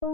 In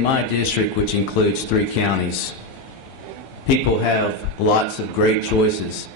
my district, which includes 3 counties, people have lots of great choices.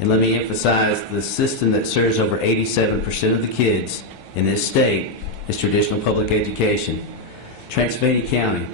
And let me emphasize, the system that serves over 87% of the kids in this state is traditional public education. Transylvania County,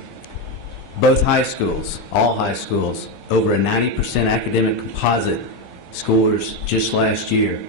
both high schools, all high schools, over a 90% academic composite scores just last year.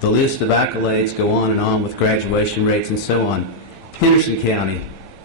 The list of accolades go on and on with graduation rates and so on. Henderson County,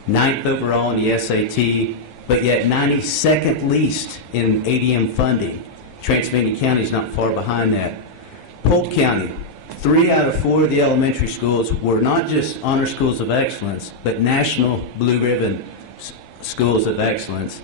9th overall in the SAT, but yet 92nd least in ADM funding. Transylvania County is not far behind that. Polk County, 3 out of 4 of the elementary schools were not just honor schools of excellence, but national blue ribbon schools of excellence.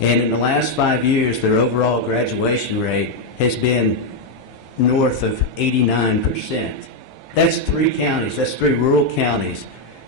And in the last 5 years, their overall graduation rate has been north of 89%. That's 3 counties, that's 3 rural counties,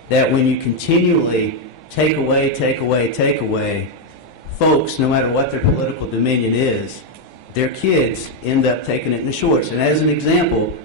that when you continually take away, folks, no matter what their political dominion is, their kids end up taking it in the shorts. And as an example,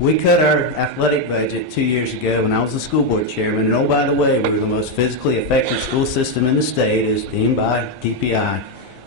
we cut our athletic budget 2 years ago when I was the school board chairman, and oh, by the way, we were the most physically effective school system in the state as deemed by DPI.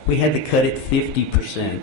We had to cut it 50%.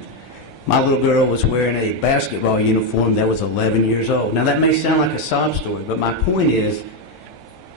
My little girl was wearing a basketball uniform that was 11 years old. Now that may sound like a sob story, but my point is,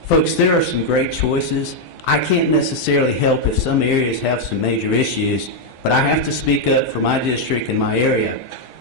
folks, there are some great choices. I can't necessarily help if some areas have some major issues, but I have to speak up for my district and my area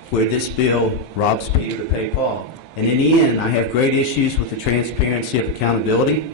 where this bill robs Peter to pay Paul. And in the end, I have great issues with the transparency of accountability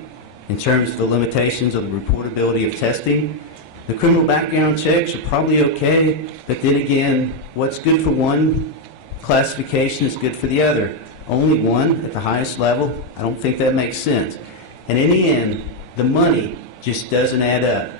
in terms of the limitations of the reportability of testing. The criminal background checks are probably okay, but then again, what's good for one classification is good for the other. Only one at the highest level, I don't think that makes sense. And in the end, the money just doesn't add up.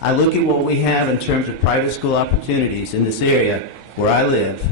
I look at what we have in terms of private school opportunities in this area where I live.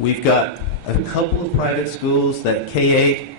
We've got a couple of private schools that K-8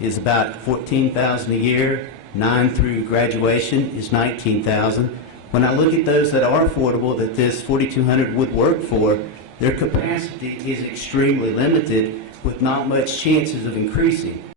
is about $14,000 a year, 9 through graduation is $19,000. When I look at those that are affordable, that this 4,200 would work for, their capacity is extremely limited with not much chances of increasing.